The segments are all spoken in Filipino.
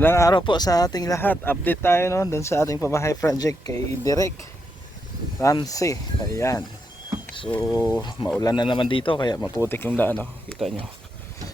Magandang araw po sa ating lahat. Update tayo noon dun sa ating pabahay project kay Direk Ramsey. Ayan. So, maulan na naman dito kaya maputik yung daan, oh. Kita nyo.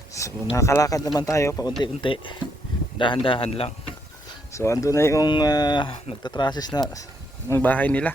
So, nakakalakad naman tayo paunti-unti. Dahan-dahan lang. So, andun na yung nagtatrasis na ng bahay nila.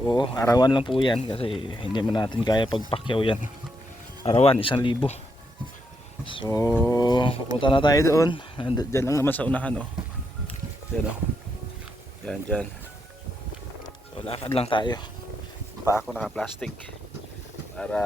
Oo, arawan lang po yan kasi hindi man natin kaya pagpakyaw yan. Arawan, 1,000. So, pupunta na tayo doon. Diyan lang naman sa unahan, oh. Diyan, oh. Diyan, diyan. So, lakad lang tayo. Pa ako naka-plastic para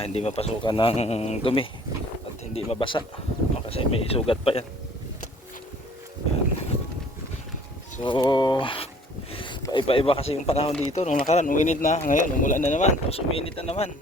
hindi mapasukan ng dumi at hindi mabasa, no? Kasi may sugat pa yan. Yan. So, iba-iba kasi yung panahon dito. Nung nakaraan, uminit na. Ngayon, umulan na naman. Tapos uminit na naman.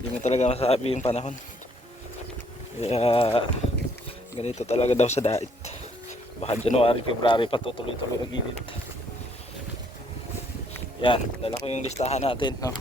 Hindi mo talaga masabi yung panahon. Kaya ganito talaga daw sa dait. Baka January, February pa tutuloy-tuloy ang init. Yan, dala ko yung listahan natin, no?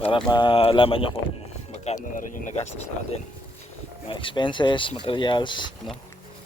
Para malaman nyo kung magkano na rin yung nagastos natin. Mga expenses, materials, no?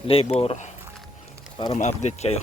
Labor, para ma-update kayo.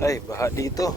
Ay, baha dito.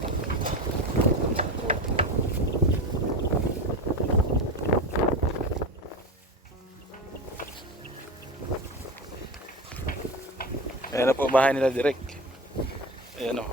Ayan na po bahay nila Direk. Ayan o.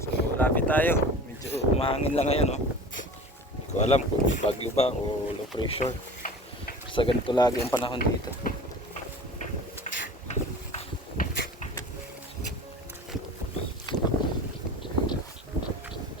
So lapit tayo. Medyo umahangin lang ngayon o. Hindi ko alam kung bagyo ba o low pressure. Basta ganito lagi ang panahon dito.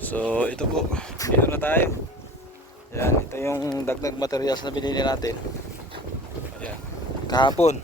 So ito po. Dito na tayo. Yan, ito yung dagdag materials na binili natin. Ayan, kahapon.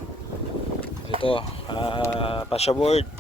Ito, fascia board.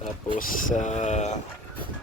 Tapos,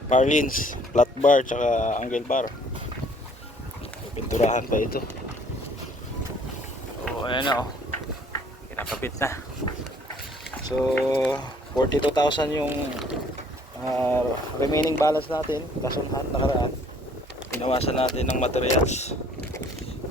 parlins, flat bar, tsaka angle bar. Pinturahan pa ito. Oh, ayan na, oh. Kinakabit na. So, 42,000 yung remaining balance natin. Kasunhan, nakaraan. Pinawasan natin ng materials,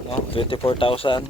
no? 24,000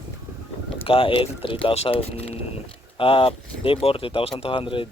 pagkain, 3,000 labor, 3,200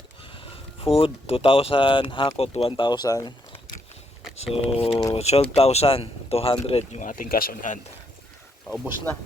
food, 2,000 hakot, 1,000. So 12,200 yung ating cash on hand. Paubos na.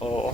Oo.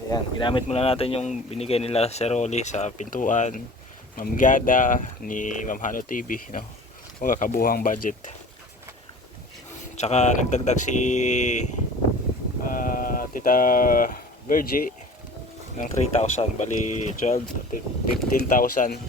Ayan, ginamit muna natin yung binigay nila sa Rolly sa pintuan, Ma'am Gada ni Ma'am Hano TV, no? Kabuhang budget. Tsaka nagdagdag si Tita Virgie ng 3,000, bali 15,200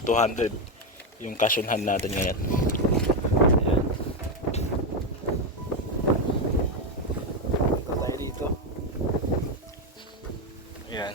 yung cash on hand natin ngayon. Ayan. Tayo dito. Ayan.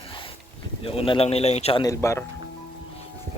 Yung una lang nila yung channel bar.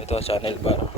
Ito channel bar.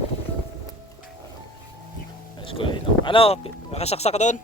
Ano? Nakasaksak ka doon?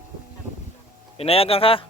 Pinayagan ka?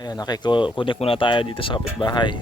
Ayan, nakikunik muna tayo dito sa kapitbahay.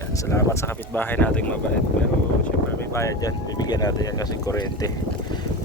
Ayan, salamat sa kapitbahay nating mabait. Pero syempre may bayad yan. Bibigyan natin yan kasi kuryente.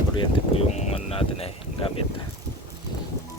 Kuryente po yung ano natin ay gamit.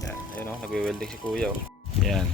Ayan, ayan o, nagwe-welding si kuya o. Ayan.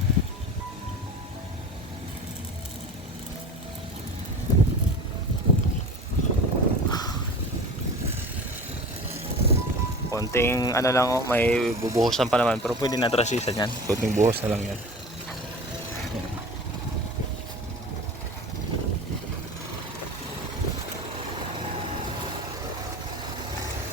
Konting ano lang, oh, may bubuhusan pa naman pero pwede na trasisan yan. Konting buhos na lang yan. Yan.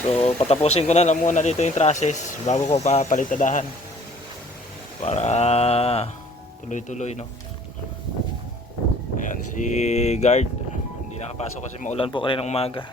So patapusin ko na lang muna dito yung trusses bago ko papalitadahan para tuloy-tuloy, no. Ayan si guard hindi nakapasok kasi maulan po kaninang umaga.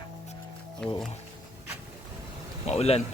Oo, maulan.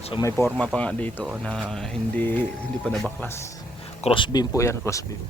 So may forma pa nga dito na hindi pa nabaklas. Cross beam po yan, cross beam.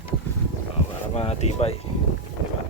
Para matibay, diba?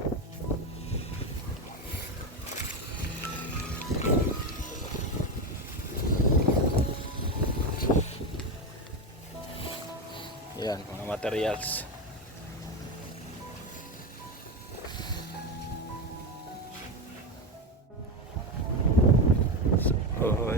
Yan, mga materials.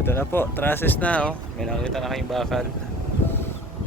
ito na po, trusses na oh. May nakita na kayong bakal.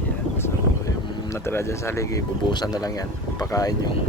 Yan. So yung natira dyan sa haligi, bubusan na lang yan. Pakain yung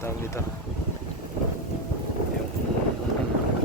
tawag dito, yung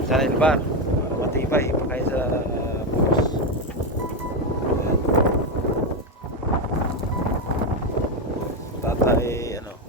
channel bar para matibay, pakain sa bus. Yan. Tatay ano,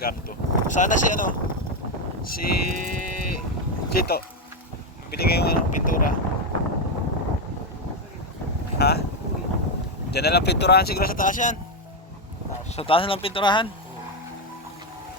ganto. Sana si ano, si Chito, bili kayong ano, pintura. Ha? Diyan na lang pinturahan siguro sa taas yan. Sa taas na lang pinturahan.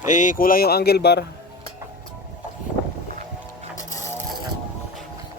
Eh, kulang yung angle bar.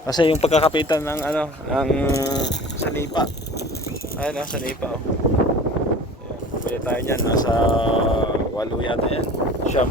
Kasi yung pagkakapitan ng ano, ng salipa. Ayan o, salipa o. Ayan, pwede tayo dyan. Nasa 8 yata yan. Siyam.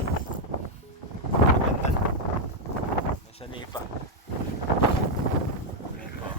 Ganda. Nasa salipa. Ayan po.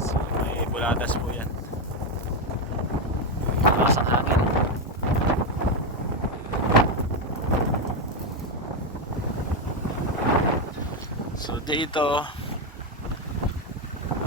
So, may buladas po yan. Pasang hangin. So dito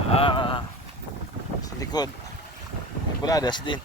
sa likod may buladas din.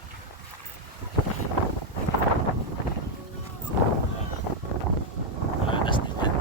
Buladas din yan.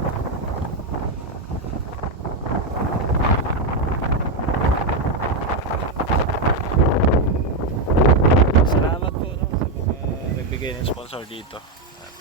Salamat po no, sa mga nagbigay ng sponsor dito. At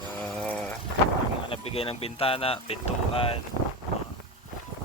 yung mga nagbigay ng bintana, pintuan.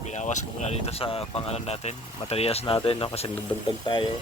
Binawas ko muna dito sa pangalan natin, materials natin no, kasi nagdagdag tayo.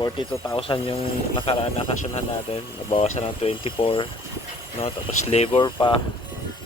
42,000 yung nakaraan na kasunhan natin, nabawasan ng 24 no, tapos labor pa,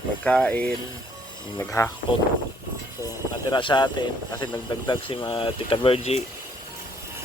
magkain, naghakot. So natira sa atin kasi nagdagdag si Tita Virgie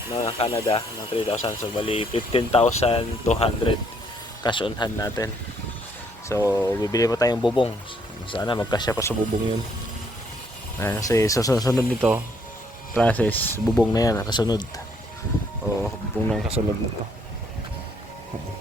no, ng Canada ng 3,000, so bali 15,200 kasunhan natin. So bibili pa tayong bubong, sana magkasya pa sa bubong yun. Kasi susunod nito trusses, bubong na yan kasunod, o bubong na kasunod na to.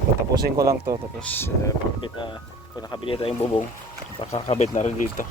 Patapusin ko lang to, tapos pakabit na, kung nakabili tayong bubong makakabit na rin dito.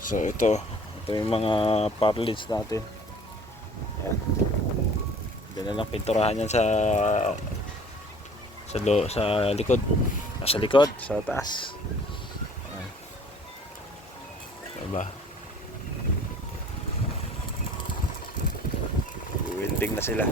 So ito yung mga parlits natin. Yan. Diyan na lang pinturahan yan sa likod, sa likod, sa taas. Yan. Diba? Winding na sila.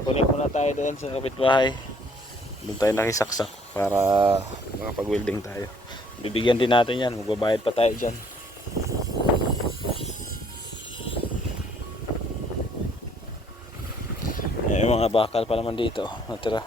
Kunin muna tayo doon sa kapitbahay. Doon tayo nakisaksak para makapag-welding tayo. Bibigyan din natin yan, magbabayad pa tayo dyan. Yung mga bakal pa naman dito natira.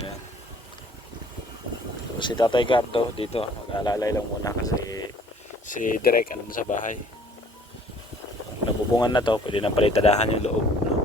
Ayan. Si Tatay Gardo dito mag-aalalay lang muna kasi si Direk ano sa bahay. Nabubungan na to, pwede nang palitadahan yung loob no?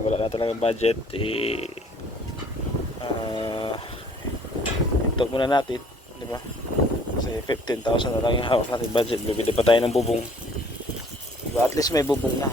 Wala na talagang budget ito muna natin, di ba? Kasi 15,000 na lang yung hawak natin budget, bibili pa tayo ng bubong, diba? At least may bubong na.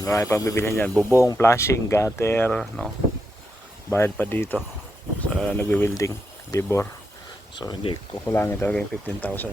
Marami pang bibilhin yan, bubong, flashing, gutter no? Bayad pa dito sa nagwi-welding, labor. So hindi kukulangin talaga yung 15,000.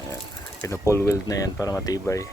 Ayan, pinupol weld na yan para matibay.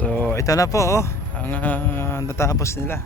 So ito na po ang natapos nila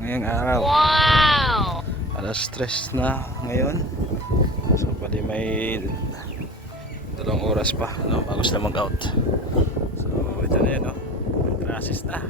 ngayong araw. Wow! alas 3 na ngayon. So pwede may 2 oras pa, no, bago sila mag-out. So ito na yun, no? May trasis na.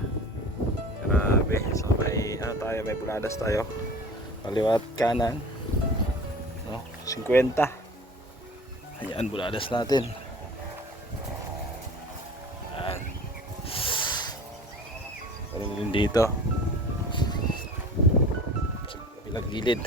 Grabe. So may ano tayo, may buladas tayo. Kaliwat kanan, no? 50. Ayan, buladas natin. Ayan. Parang din dito. Kabilang gilid.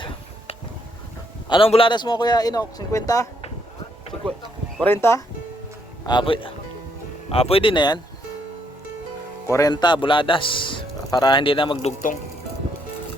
Anong buladas mo, Kuya Inok? 50? 40? Pwede na yan. 40 buladas. Para hindi na magdugtong.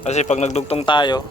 Kasi pag nagdugtong tayo,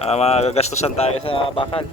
magagastusan tayo sa bakal.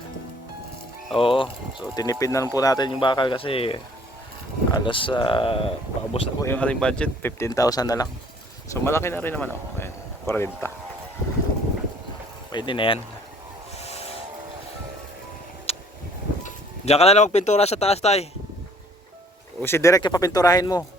Oo. So tinipid na po natin yung bakal kasi alas paubos na po yung ating budget. 15,000 na lang. So malaki na rin naman. Ayan, 40. Pwede na yan. Diyan ka na lang magpintura sa taas, tay. O si Direk yung papinturahin mo.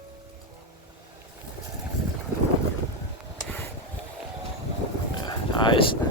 Ayos na.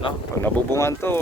No, pag nabubungan to,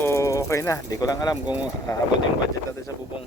okay na. Hindi ko lang alam kung aabot yung budget natin sa bubong.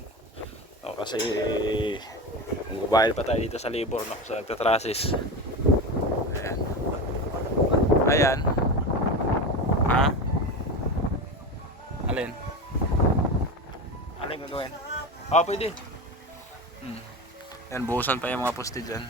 No, kasi magbabayad pa tayo dito sa labor, no, sa nagtatrasis. Ayan. Ayan. Ha? Alin? Alin gagawin? Pwede. Yan, buhusan pa yung mga poste dyan.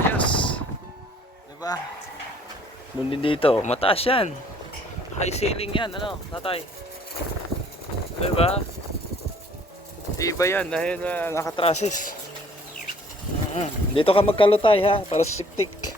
Ayos. Diba? Doon din dito, mataas yan. High ceiling yan, ano, tatay? Diba? Diba yan dahil nakatrasis. Dito ka magkalutay, ha, para sa siptik.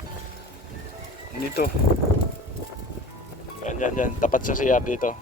Dito. Yan, tapat sa CR dito.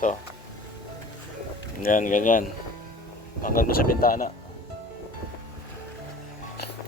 Ito. Ganyan. Hanggang doon sa bintana.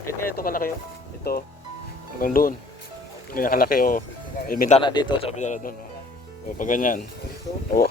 Kaya ito kalaki, oh. Ito. Hanggang doon. Ganyan kalaki, oh. Yung bintana dito, sa bintana doon. O, pag ganyan. O.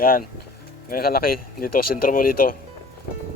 Yan. Ganyan kalaki. Dito, sentro mo dito.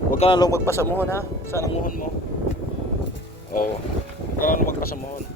Huwag ka lang magpasa muhon, ha. Saan ang muhon mo? O. Huwag ka lang magpasa muhon.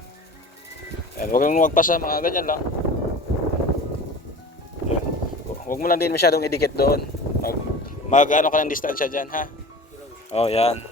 Yan. Huwag kang magpasa, mga ganyan lang. Yan. Huwag mo lang din masyadong idikit doon. Mag-ano ka ng distansya dyan, ha. O, yan.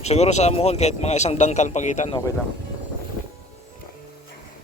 Siguro sa amuhon kahit mga isang dangkal pagitan, okay lang.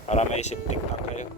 Para may siptik lang kayo.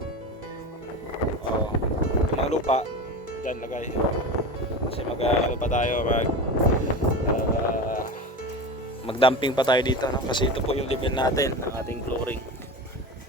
Oo. Yung mga lupa, dyan lagay. Kasi ano pa tayo, magdumping pa tayo dito, no? Kasi ito po yung level natin ng ating flooring.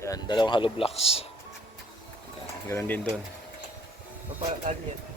Yan, 2 hollow blocks. Ganun din doon.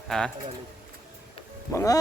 Ha? Mga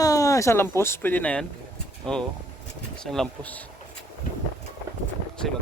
isang lampos, pwede na yan. Oo. Isang lampos. Kasi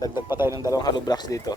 dagdag pa tayo ng 2 hollow blocks dito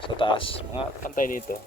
sa taas. Mga pantay dito.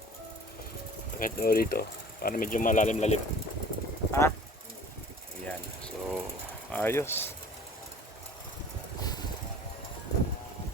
Kahit dito. Para medyo malalim-lalim. Ha? Ayan. So, ayos.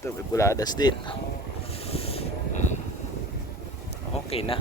Ito, may buladas din. Okay na.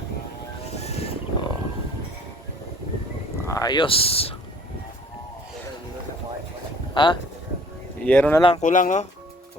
Ayos. Ha? Yero na lang, kulang, no?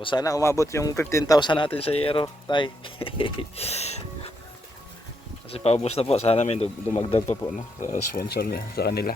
O sana umabot yung 15,000 natin sa yero, tay. Kasi paubos na po, sana may dumagdag pa po, no? Sa sponsor niya, sa kanila.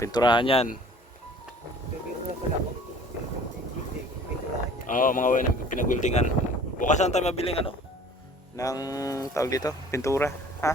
Pinturahan yan. Oo, mga way na pinagbuildingan. Bukas lang tayo mabiling ano? Ng tawag dito, pintura. Ha?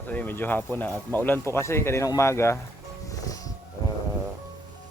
Kasi medyo hapon na. At maulan po kasi kaninang umaga.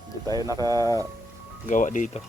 Hindi tayo nakagawa dito.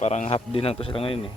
Parang half din lang to sila ngayon eh.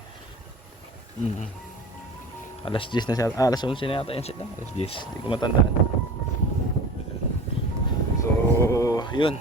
Alas 10 na siya. Alas 11 na yata yan sila. Alas 10. Hindi ko matandaan. So, yun.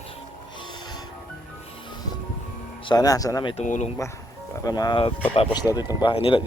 Sana may tumulong pa para mapatapos natin itong bahay nila.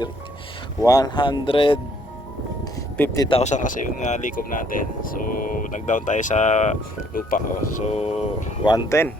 150,000 kasi yung likom natin. So nag-down tayo sa lupa. So 110.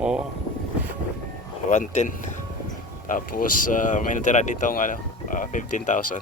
Oo. 110. Tapos may natira dito ng 15,000.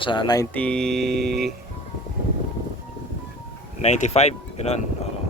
Sa 90 95, gano'n. Oo.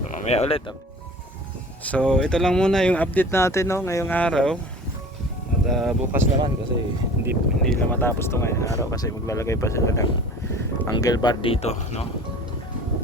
So mamaya ulit. So ito lang muna yung update natin, no, ngayong araw. At bukas naman kasi hindi na matapos to ngayong araw kasi maglalagay pa sila ng angle bar dito, no.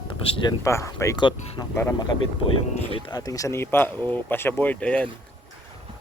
Tapos dyan pa paikot, no, para makabit po yung ating sanipa o fascia board. Ayan,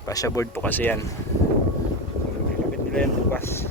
fascia board po kasi yan. Makabit nila yan bukas.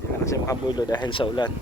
Hindi na kasi makabulo dahil sa ulan.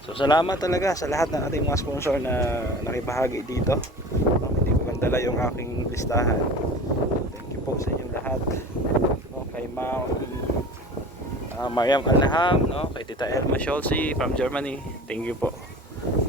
So salamat talaga sa lahat ng ating mga sponsor na nakibahagi dito, no, hindi ko mandala yung aking listahan. Thank you po sa inyong lahat, no, kay Ma'am Mariam Alnaham, no, kay Tita Elma Scholzi from Germany. Thank you po.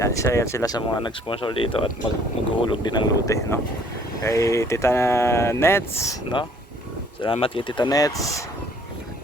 Yan, isa yan sila sa mga nag-sponsor dito at maghuhulog din ng lute, no. Kay Tita Nets, no, salamat kay Tita Nets,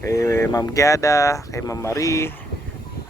kay Ma'am Giada, kay Ma'am Marie,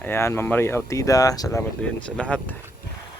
ayan, Ma'am Marie Autida, salamat din sa lahat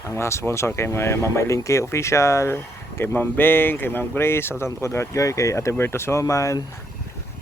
ang mga sponsor, kay Ma'am Maylingke Official, kay Ma'am Beng, kay Ma'am Grace, Sultan Kudarat Girl, kay Ate Berto Soman,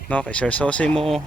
no, kay Sir Sosimo,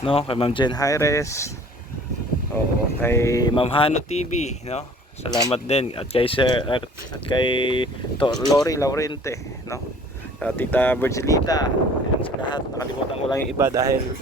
no, kay Ma'am Jen Jaires, oo, kay Ma'am Hano TV, no, salamat din, at kay Sir at kay Lori Laurente, no, Tita Virgilita, ayan, sa lahat. Nakalimutan ko lang yung iba dahil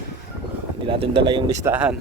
hindi natin dala yung listahan.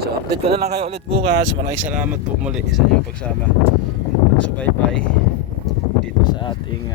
So update ko na lang kayo ulit bukas. Maraming salamat po muli sa inyong pagsama, pagsubaybay dito sa ating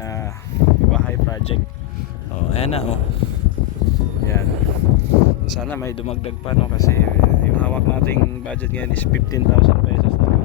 bahay project. Oh, ayan na, oh. Ayan. Sana may dumagdag pa, no, kasi yung hawak nating budget ngayon is 15,000 pesos na lang.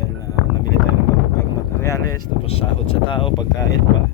Dahil namili tayo ng bagong materials, tapos sahod sa tao, pagkain pa.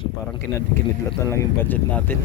So parang kinidlatan lang yung budget natin.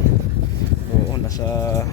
Oo, nasa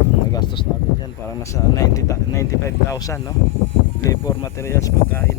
nagastos natin dyan parang nasa 95,000, no, labor, materials, pagkain.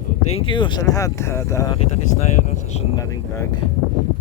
So thank you sa lahat at kita-kits tayo, no, sa sunod nating vlog.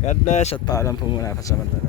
God bless at paalam po muna kasamantala.